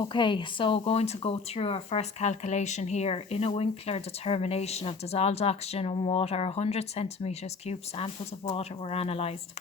Okay, so going to go through our first calculation here. In a Winkler determination of dissolved oxygen and water, 100 centimetres cubed samples of water were analysed.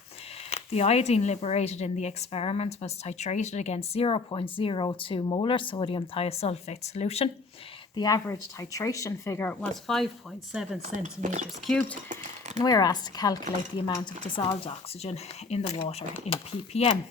The iodine liberated in the experiment was titrated against 0.02 molar sodium thiosulfate solution. The average titration figure was 5.7 centimetres cubed, and we are asked to calculate the amount of dissolved oxygen in the water in ppm.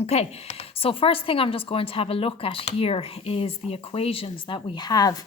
Okay, so first thing I'm just going to have a look at here is the equations that we have.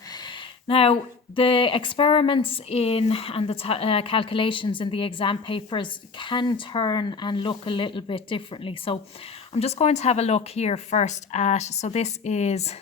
Now, the experiments and the calculations in the exam papers can turn and look a little bit differently. So I'm just going to have a look here first at, so this is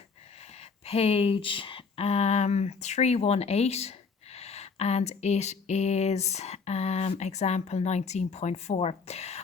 page 318. And it is example 19.4.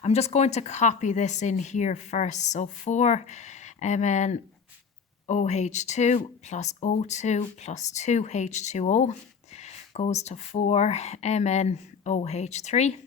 I'm just going to copy this in here first. So 4 MnOH2 plus O2 plus 2 H2O goes to 4 MnOH3.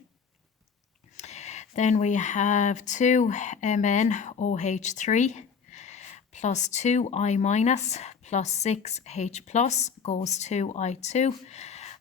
Then we have 2 MnOH3 plus 2 I minus plus 6 H plus goes to I2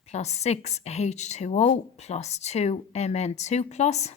plus 6 H2O plus 2 Mn2 plus.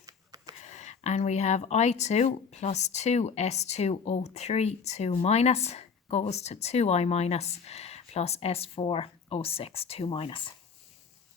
And we have I2 plus 2 S2O3 2 minus goes to 2I minus plus S4O6 2 minus.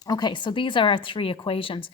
Okay, so these are our three equations.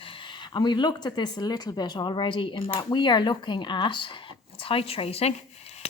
And we've looked at this a little bit already in that we are looking at titrating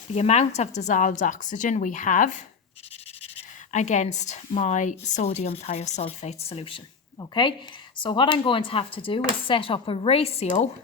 the amount of dissolved oxygen we have against my sodium thiosulfate solution. Okay, so what I'm going to have to do is set up a ratio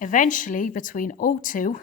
eventually between O2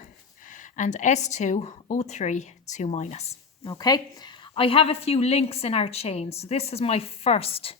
and S2O3 2 minus. Okay, I have a few links in our chain. So this is my first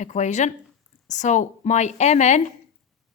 equation. So my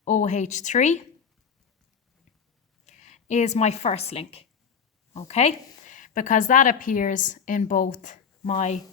MnOH3 is my first link. Okay, because that appears in both my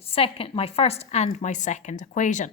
first and my second equation.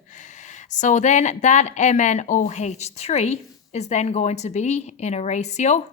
So then that MnOH3 is then going to be in a ratio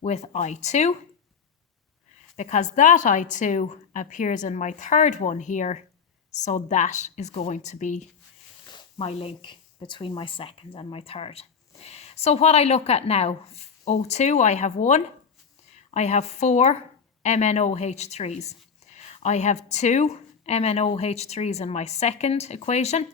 with I2, because that I2 appears in my third one here. So that is going to be my link between my second and my third. So what I look at now, O2, I have 1, I have 4 MnOH3s. I have 2 MnOH3s in my second equation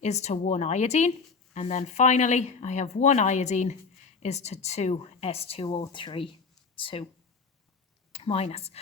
is to 1 iodine. And then finally, I have 1 iodine is to 2 S2O3 2 minus.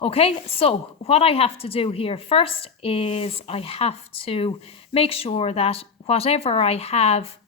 Okay, so what I have to do here first is I have to make sure that whatever I have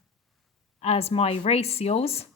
as my ratios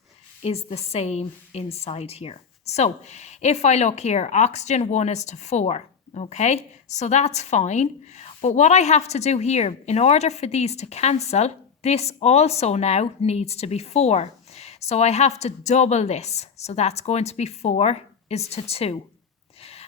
is the same inside here. So if I look here, oxygen 1 is to 4, okay? So that's fine. But what I have to do here, in order for these to cancel, this also now needs to be 4. So I have to double this. So that's going to be 4 is to 2.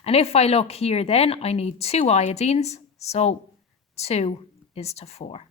And if I look here then, I need 2 iodines. So 2 is to 4.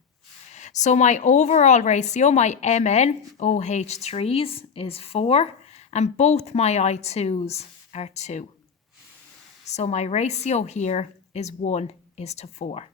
So my overall ratio, my MnOH3s is 4. And both my I2s are 2. So my ratio here is 1 is to 4.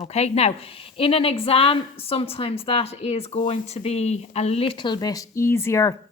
Okay, now in an exam, sometimes that is going to be a little bit easier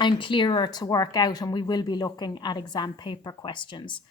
and clearer to work out, and we will be looking at exam paper questions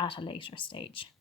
at a later stage.